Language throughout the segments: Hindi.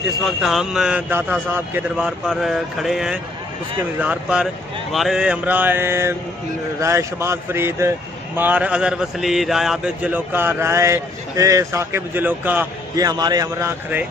इस वक्त हम दाता साहब के दरबार पर खड़े हैं, उसके मज़ार पर। हमारे हमरा राय शबाज फरीद, मार अजहर वसली, राय आबिद जलोका, राय साकिब जलोका, ये हमारे हमरा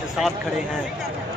साथ खड़े हैं।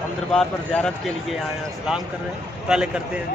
हम दरबार पर ज़ियारत के लिए आए हैं, सलाम कर रहे हैं, पहले करते हैं।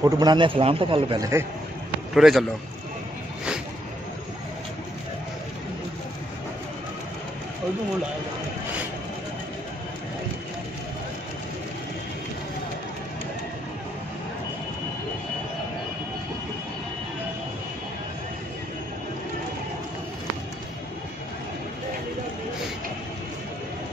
फोटो बनाने सलाम तो कर लो पहले, टुरे चलो।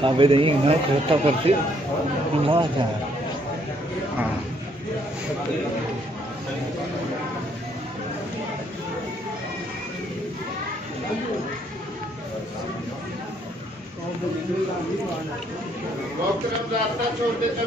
Sabi din yun, no? Kata kasi, umaga. रास्ता छोड़ देते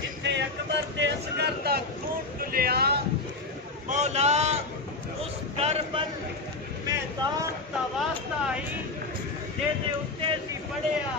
जिथे अकबर ते असगर दा खून डुलिया, मौला उस करबल मैदान दा वास्ता ही जेदे उत्ते सी पढ़िया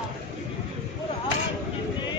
कुरान जिथे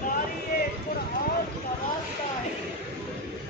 सारिए कुरान दा वास्ता ही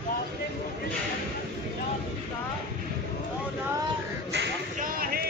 वास्ते मुझे दा मौला चाहे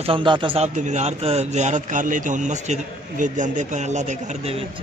असां दाता साहब दे मज़ार ते ज़ियारत कर ली, तो हुण मस्जिद विच जांदे पे अल्लाह दे घर दे विच।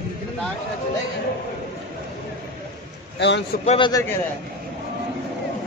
हुण सुपरवाइजर कह रहा है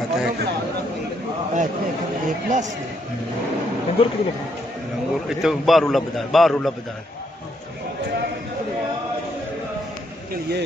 आता है एक प्लस लंगूर कितने का लंगूर इतो 12 लबदा के लिए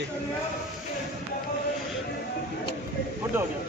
फोटो हो गया।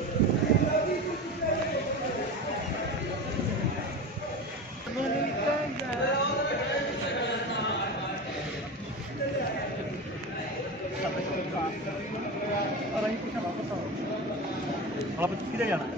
आप किधर जाना है?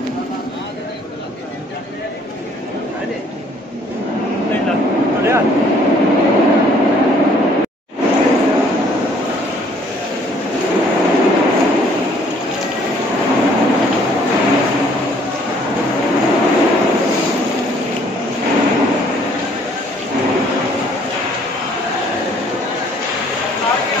आजा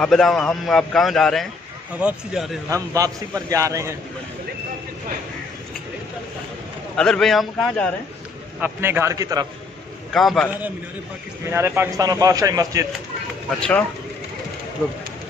आप बताओ, आप कहाँ जा रहे हैं? वापसी जा रहे हैं, हम वापसी पर जा रहे हैं। अदर भाई हम कहाँ जा रहे हैं? अपने घर की तरफ। कहाँ पर? मीनारे पाकिस्तान और बादशाही मस्जिद। अच्छा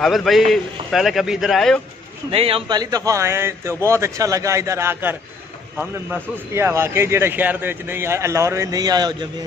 आबिद भाई, पहले कभी इधर आए हो? नहीं, हम पहली दफ़ा आए हैं, तो बहुत अच्छा लगा इधर आकर। हमने महसूस किया वाकई जो शहर के नहीं आया, लाहौर में नहीं आया जमे।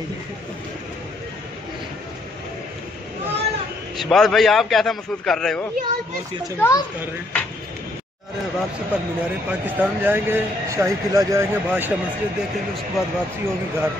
शहबाज भाई, आप कैसा महसूस कर रहे हो? बहुत ही अच्छा महसूस कर रहे हैं। वापसी पर मीनार पाकिस्तान जाएंगे, शाही किला जाएंगे, बादशाह मस्जिद देखेंगे, उसके बाद वापसी होगी घर।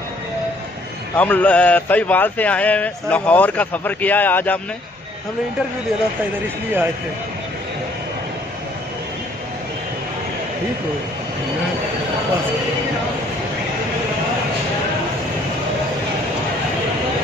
हम सहीवाल से आए हैं, लाहौर का सफर किया है आज हमने इंटरव्यू देना था इधर, इसलिए आए थे। ठीक हो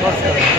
बस